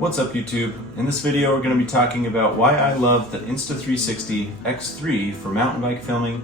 What's up YouTube? In this video we're going to be talking about why I love the Insta360 X4 for mountain bike filming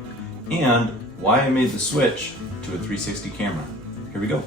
and why I made the switch to a 360 camera. Here we go.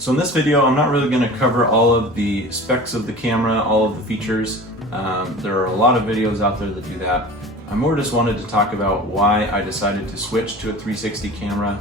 So in this video, I'm not really going to cover all of the specs of the camera, all of the features. There are a lot of videos out there that do that. I more just wanted to talk about why I decided to switch to a 360 camera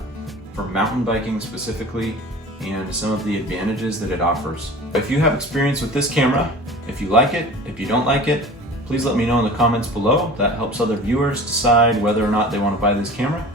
for mountain biking specifically and some of the advantages that it offers. If you have experience with this camera, if you like it, if you don't like it, please let me know in the comments below. That helps other viewers decide whether or not they want to buy this camera.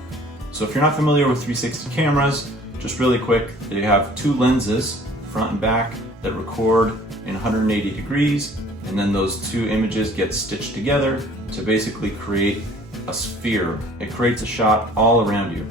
So if you're not familiar with 360 cameras, just really quick, they have two lenses, front and back, that record in 180 degrees, and then those two images get stitched together to basically create a sphere. It creates a shot all around you.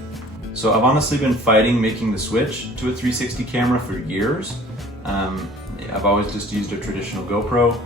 So I've honestly been fighting making the switch to a 360 camera for years. I've always just used a traditional GoPro,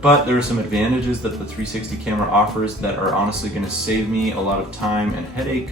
but there are some advantages that the 360 camera offers that are honestly going to save me a lot of time and headache.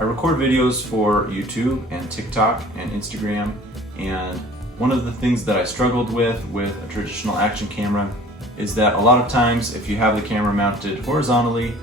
I record videos for YouTube and TikTok and Instagram, and one of the things that I struggled with a traditional action camera is that a lot of times if you have the camera mounted horizontally,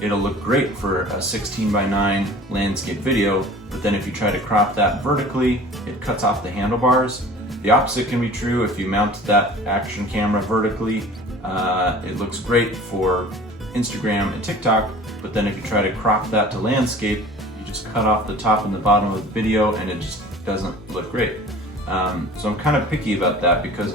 it'll look great for a 16:9 landscape video, but then if you try to crop that vertically, it cuts off the handlebars. The opposite can be true if you mount that action camera vertically. It looks great for Instagram and TikTok, but then if you try to crop that to landscape, you just cut off the top and the bottom of the video and it just doesn't look great. So I'm kind of picky about that because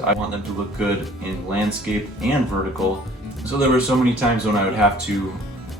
I want them to look good in landscape and vertical. So there were so many times when I would have to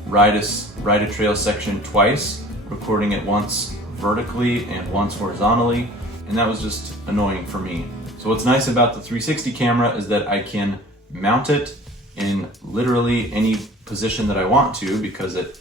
ride a trail section twice, recording it once vertically and once horizontally, and that was just annoying for me. So what's nice about the 360 camera is that I can mount it in literally any position that I want to because it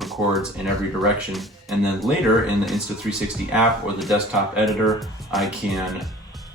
records in every direction. And then later in the Insta360 app or the desktop editor, I can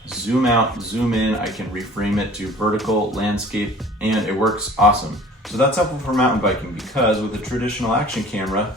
zoom out, zoom in, I can reframe it to vertical, landscape, and it works awesome. So that's helpful for mountain biking because with a traditional action camera,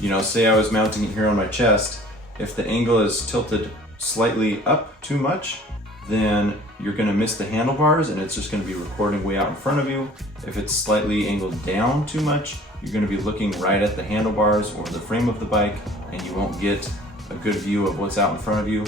you know, say I was mounting it here on my chest, if the angle is tilted slightly up too much, then you're going to miss the handlebars and it's just going to be recording way out in front of you. If it's slightly angled down too much, you're going to be looking right at the handlebars or the frame of the bike and you won't get a good view of what's out in front of you.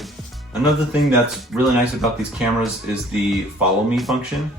Another thing that's really nice about these cameras is the follow me function.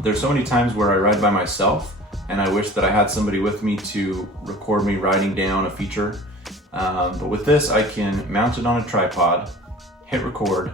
There's so many times where I ride by myself and I wish that I had somebody with me to record me riding down a feature. But with this, I can mount it on a tripod, hit record,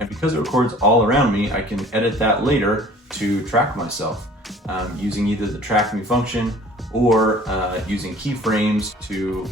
and because it records all around me, I can edit that later to track myself using either the track me function or using keyframes to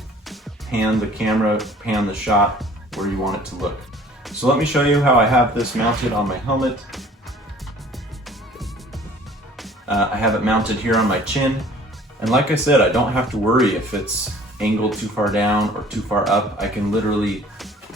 pan the camera, pan the shot where you want it to look. So let me show you how I have this mounted on my helmet. I have it mounted here on my chin, and like I said, I don't have to worry if it's angled too far down or too far up. I can literally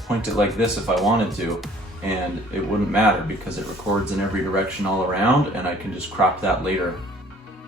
point it like this if I wanted to, and it wouldn't matter because it records in every direction all around, and I can just crop that later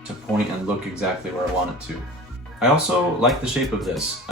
to point and look exactly where I want it to. I also like the shape of this.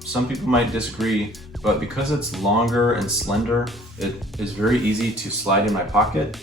Some people might disagree, but because it's longer and slender, it is very easy to slide in my pocket.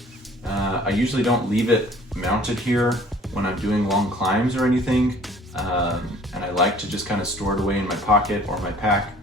I usually don't leave it mounted here when I'm doing long climbs or anything, and I like to just kind of store it away in my pocket or my pack.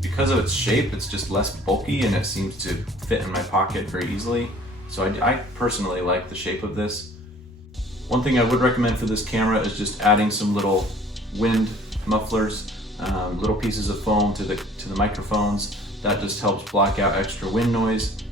Because of its shape, it's just less bulky and it seems to fit in my pocket very easily. So I personally like the shape of this. One thing I would recommend for this camera is just adding some little wind mufflers, little pieces of foam to the microphones. That just helps block out extra wind noise.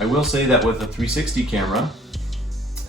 I will say that with a 360 camera,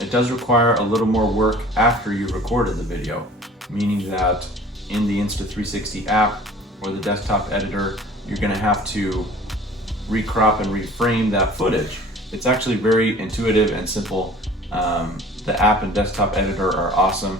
it does require a little more work after you recorded the video, meaning that in the Insta360 app or the desktop editor, you're going to have to recrop and reframe that footage. It's actually very intuitive and simple. The app and desktop editor are awesome.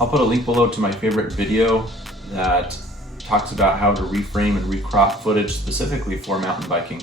I'll put a link below to my favorite video that talks about how to reframe and recrop footage specifically for mountain biking.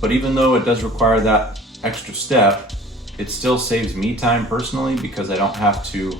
But even though it does require that extra step, it still saves me time personally because I don't have to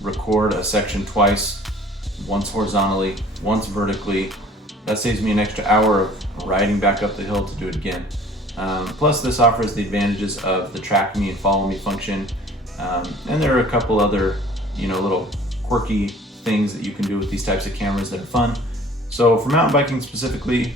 record a section twice, once horizontally, once vertically. That saves me an extra hour of riding back up the hill to do it again. Plus this offers the advantages of the track me and follow me function. And there are a couple other, little quirky things that you can do with these types of cameras that are fun. So for mountain biking specifically,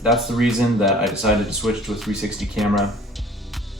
that's the reason that I decided to switch to a 360 camera.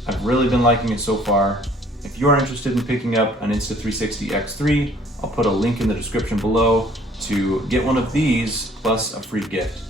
I've really been liking it so far. If you are interested in picking up an Insta360 X4, I'll put a link in the description below to get one of these plus a free gift.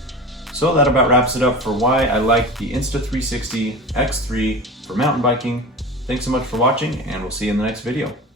So that about wraps it up for why I like the Insta360 X4 for mountain biking. Thanks so much for watching, and we'll see you in the next video.